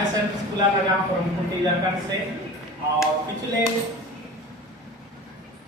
मैं sir school Nagam Brahmapur Jharkhand से और पिछले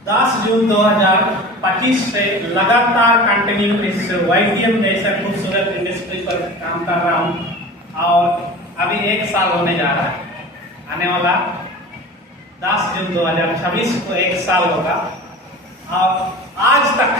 10 जून 2025 से लगातार कंटिन्यू इस YTM जैसा खूबसूरत इंडस्ट्री पर काम कर रहा हूं और अभी 1 साल होने जा रहा है। आने वाला 10 जून 2026 को 1 साल होगा और आज तक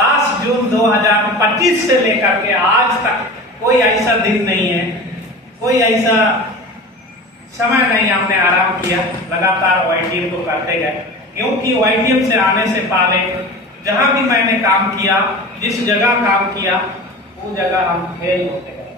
10 जून 2025 से लेकर के आज तक कोई ऐसा दिन नहीं है, कोई ऐसा समय नहीं हमने आराम किया, लगातार YTM को करते गए। क्योंकि YTM से आने से पहले जहां भी मैंने काम किया, जिस जगह काम किया, वो जगह हम फेल होते गए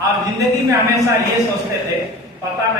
और जिंदगी में हमेशा ये सोचते थे पता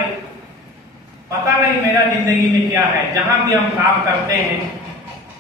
नहीं मेरा जिंदगी में क्या है। जहां भी हम काम करते हैं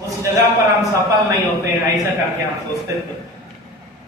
उस जगह पर हम सफल नहीं होते हैं, ऐसा करके हम सोचते थे।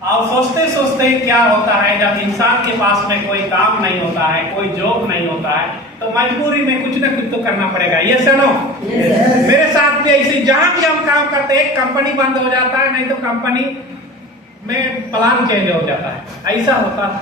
और सोचते सोचते क्या होता है, जब इंसान के पास में कोई काम नहीं होता है, कोई जॉब नहीं होता है, तो मजबूरी में कुछ ना कुछ तो करना पड़ेगा। ये सुनो, मेरे साथ भी ऐसे जहां भी हम काम करते हैं, एक कंपनी बंद हो जाता है, नहीं तो कंपनी में प्लान चेंज हो जाता है। ऐसा होता है।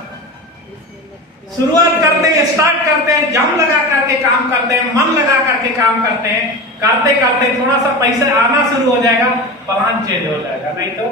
शुरुआत करते हैं, स्टार्ट करते हैं, जम लगा करके काम करते हैं, मन लगा करके काम करते हैं, करते करते थोड़ा सा पैसा आना शुरू हो जाएगा, प्लान चेंज हो जाएगा, नहीं तो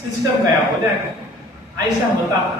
सिस्टम गया हो जाएगा। ऐसा होता था।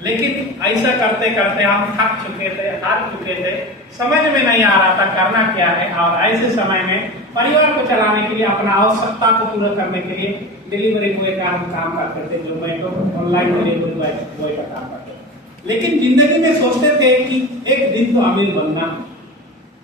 लेकिन ऐसा करते करते हम थक चुके थे, हार चुके थे, समझ में नहीं आ रहा था करना क्या है। और ऐसे समय में परिवार को चलाने के लिए, अपना आवश्यकता को पूरा करने के लिए डिलीवरी बॉय का हम काम करते थे, जोमेटो ऑनलाइन डिलीवरी बॉय का काम करते थे। लेकिन जिंदगी में सोचते थे कि एक दिन तो अमीर बनना,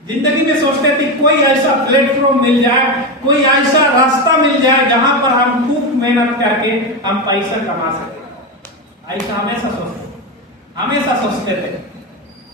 जिंदगी में सोचते थे कोई ऐसा प्लेटफॉर्म मिल जाए, कोई ऐसा रास्ता मिल जाए जहां पर हम खूब मेहनत करके हम पैसा कमा सके। ऐसा हमेशा सोचते थे।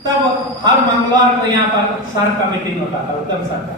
तब हर मंगलवार को यहाँ पर सर का मीटिंग होता था, उत्तम सर का।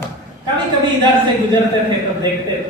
कभी कभी इधर से गुजरते थे तो देखते थे।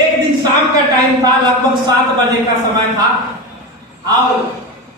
एक दिन शाम का टाइम था, लगभग 7 बजे का समय था और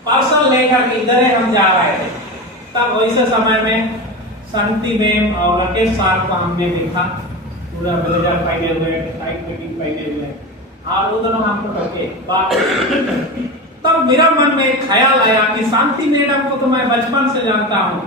पार्सल लेकर इधर हम जा रहे थे। तब वैसे समय में शांति मैम और राकेश सर को हमने देखा, पूरा ब्लेजर पहने हुए, टाइट फिटिंग पहने हुए, और वो दोनों हमको करके बात। तब मेरा मन में एक ख्याल आया कि शांति मैडम को तो मैं बचपन से जानता हूँ,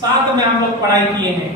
साथ में हम लोग पढ़ाई किए हैं,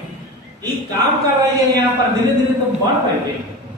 ये काम कर रही है यहाँ पर, धीरे धीरे तो बढ़ रहे थे।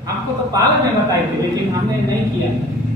हमको तो पहले में बताए थे लेकिन हमने नहीं किया,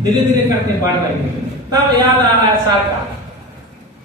धीरे धीरे करके बढ़ रहे थे। तब याद आ रहा है सर का,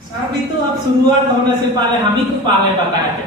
सर भी तो अब शुरुआत होने से पहले हम ही को पहले बताए थे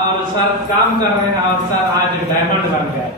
और सर काम कर रहे हैं और सर आज डायमंड बन गए।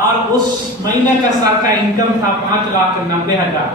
और उस महीने का सर का इनकम था 5,90,000।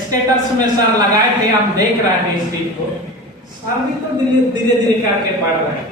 स्टेटस में सर लगाए थे, हम देख रहे थे इस चीज को। सर भी तो धीरे धीरे करके बढ़ रहे हैं।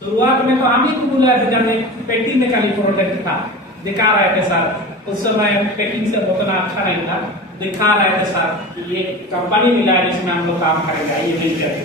शुरुआत में तो हम ही को बुलाए थे, जब पेटी में खाली प्रोडक्ट था, दिखा रहे थे सर। उस समय पैकिंग से उतना अच्छा नहीं था, दिखा रहे थे सर ये कंपनी मिला है जिसमें हम लोग काम करेंगे, ये मिल जाए।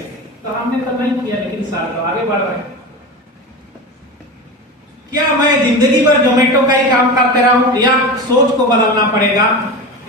तो हमने तो नहीं किया, लेकिन सर तो आगे बढ़ रहे हैं। क्या मैं जिंदगी भर जोमेटो का ही काम करते रहूं, या सोच को बदलना पड़ेगा,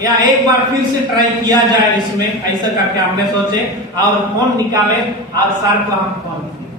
या एक बार फिर से ट्राई किया जाए इसमें? ऐसा करके हमने सोचे और फोन निकाले और सर को हम फोन किए।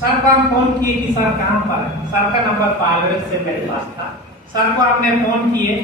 सर को हम फोन किए कि सर कहाँ पर है। सर का नंबर पहले से मेरे पास था। सर को हमने फोन किए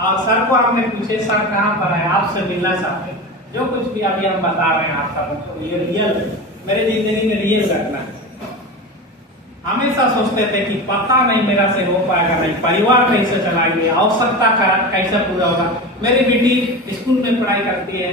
और सर को हमने पूछे सर कहाँ पर है, आपसे मिलना चाहते हैं। जो कुछ भी अभी हम बता रहे हैं आपका ये रियल, मेरे जिंदगी में रियल घटना है। हमेशा सोचते थे कि पता नहीं मेरा से हो पाएगा नहीं, परिवार कैसे चलाएंगे, आवश्यकता का कैसे पूरा होगा। मेरी बेटी स्कूल में पढ़ाई करती है,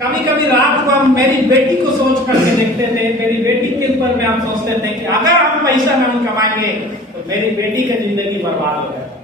कभी कभी रात को हम मेरी बेटी को सोच करके देखते थे, मेरी बेटी के ऊपर में हम सोचते थे कि अगर हम पैसा नहीं कमाएंगे तो मेरी बेटी की जिंदगी बर्बाद हो जाएगा,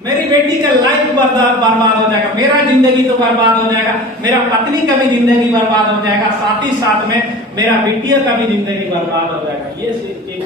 मेरी बेटी का लाइफ बर्बाद हो जाएगा, मेरा जिंदगी तो बर्बाद हो जाएगा, मेरा पत्नी का भी जिंदगी बर्बाद हो जाएगा, साथ ही साथ में मेरा बेटिया का भी जिंदगी बर्बाद हो जाएगा। ये चीज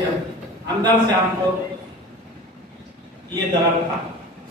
अंदर से हमको ये दर्द था।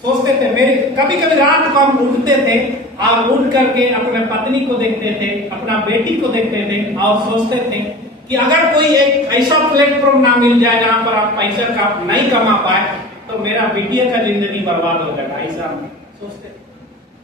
सोचते थे, मेरे कभी कभी रात को हम उठते थे और उठ करके अपने पत्नी को देखते थे, अपना बेटी को देखते थे और सोचते थे कि अगर कोई एक ऐसा प्लेटफॉर्म ना मिल जाए जहां पर आप पैसा का नहीं कमा पाए तो मेरा बेटिया का जिंदगी बर्बाद हो जाएगा, ऐसा हम सोचते थे।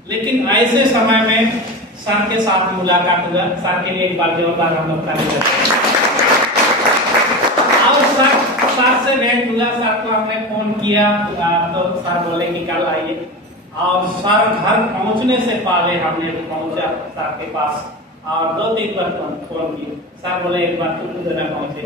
लेकिन ऐसे समय में सर के साथ मुलाकात हुआ। सर के लिए एक बार जोरदार हम लोग ताली देते। और सर से भेंट हुआ। सर को हमने फोन किया तो सर बोले कि कल आइए। और सर घर पहुंचने से पहले हमने पहुंचा सर के पास और 2-3 बार फोन की। सर बोले एक बार टुटू देना पहुंचे,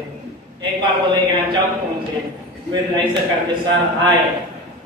एक बार बोले यहाँ चौक पहुंचे, फिर ऐसे करके सर आए।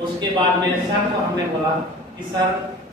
उसके बाद में सर को हमने बोला कि सर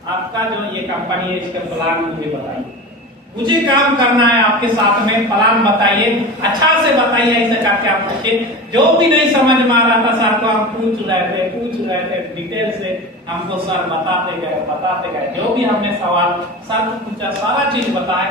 आपका जो ये कंपनी है इसका प्लान मुझे बताइए, मुझे काम करना है आपके साथ में, प्लान बताइए, अच्छा से बताइए। ऐसे करके आप पूछे, जो भी नहीं समझ में आ रहा था सर को हम पूछ रहे थे डिटेल से, हमको सर बताते गए जो भी हमने सवाल सर को पूछा सारा चीज बताए।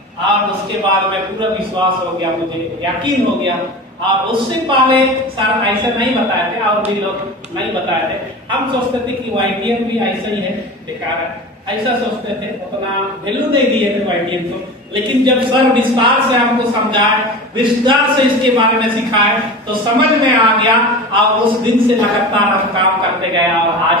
और उसके बाद में पूरा विश्वास हो गया, मुझे यकीन हो गया। और उससे पहले सर ऐसे नहीं बताए थे और भी लोग नहीं बताए थे। हम सोचते थे कि YTM भी ऐसा ही है, बेकार है, ऐसा सोचते थे, उतना वैल्यू नहीं दिए थे YTM को। लेकिन जब सर विस्तार से हमको समझाए, विस्तार से इसके बारे में सिखाए तो समझ में आ गया। और उस दिन से लगातार हम काम करते गए और आज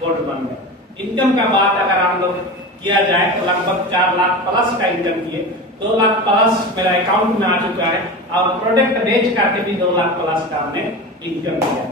बोर्ड बन गए। इनकम का बात अगर हम लोग किया जाए तो लगभग 4 लाख प्लस का इनकम किए, 2 लाख प्लस मेरा अकाउंट में आ चुका है। और प्रोडक्ट बेच करके भी 2 लाख प्लस का हमने इनकम किया।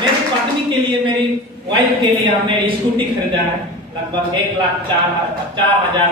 मेरी पत्नी के लिए, मेरी वाइफ के लिए हमने स्कूटी खरीदा है, लगभग 1,04,000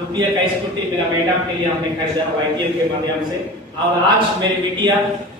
रुपये का स्कूटी मेरा मैडम के लिए हमने खरीदा YTM के माध्यम से। और आज मेरी बिटिया,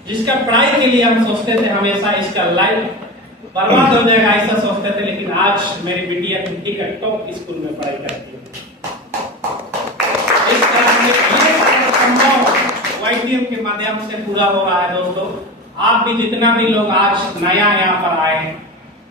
जिसका पढ़ाई के लिए हम सोचते थे हमेशा इसका लाइफ बर्बाद हो जाएगा ऐसा सोचते थे, लेकिन आज मेरी बिटिया दिल्ली का टॉप स्कूल में पढ़ाई करती है। इस तरह से ये सारा संभव YTM के माध्यम से पूरा हो रहा है। दोस्तों, आप भी जितना भी लोग आज नया यहाँ पर आए हैं,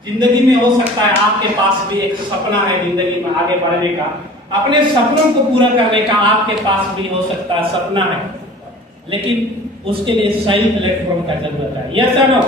जिंदगी में हो सकता है आपके पास भी एक सपना है जिंदगी में आगे बढ़ने का, अपने सपनों को पूरा करने का आपके पास भी हो सकता है सपना है, लेकिन उसके लिए सही प्लेटफॉर्म का जरूरत है। यस या नो?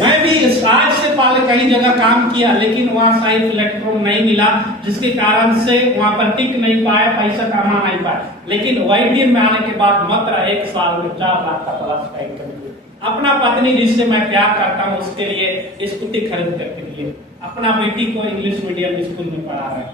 मैं भी आज से पहले कई जगह काम किया, लेकिन वहाँ सही प्लेटफॉर्म नहीं मिला, जिसके कारण से वहाँ पर टिक नहीं पाया, पैसा कमा नहीं पाया। लेकिन YTM में आने के बाद मात्र 1 साल में 4 लाख का प्लस का इनकम किया। अपना पत्नी जिससे मैं प्यार करता हूँ उसके लिए स्कूटी खरीद करके लिए, अपना बेटी को इंग्लिश मीडियम स्कूल में पढ़ा रहे हैं।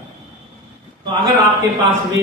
तो अगर आपके पास भी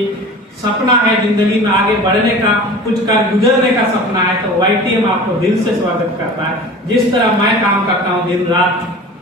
सपना है जिंदगी में आगे बढ़ने का, कुछ कर गुजरने का सपना है, तो YTM आपको दिल से स्वागत करता है। जिस तरह मैं काम करता हूँ दिन रात,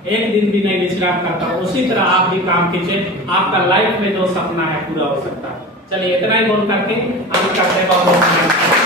एक दिन भी नहीं विश्राम करता हूँ, उसी तरह आप भी काम कीजिए, आपका लाइफ में जो सपना है पूरा हो सकता है। चलिए इतना ही बोल करके हम करते हैं।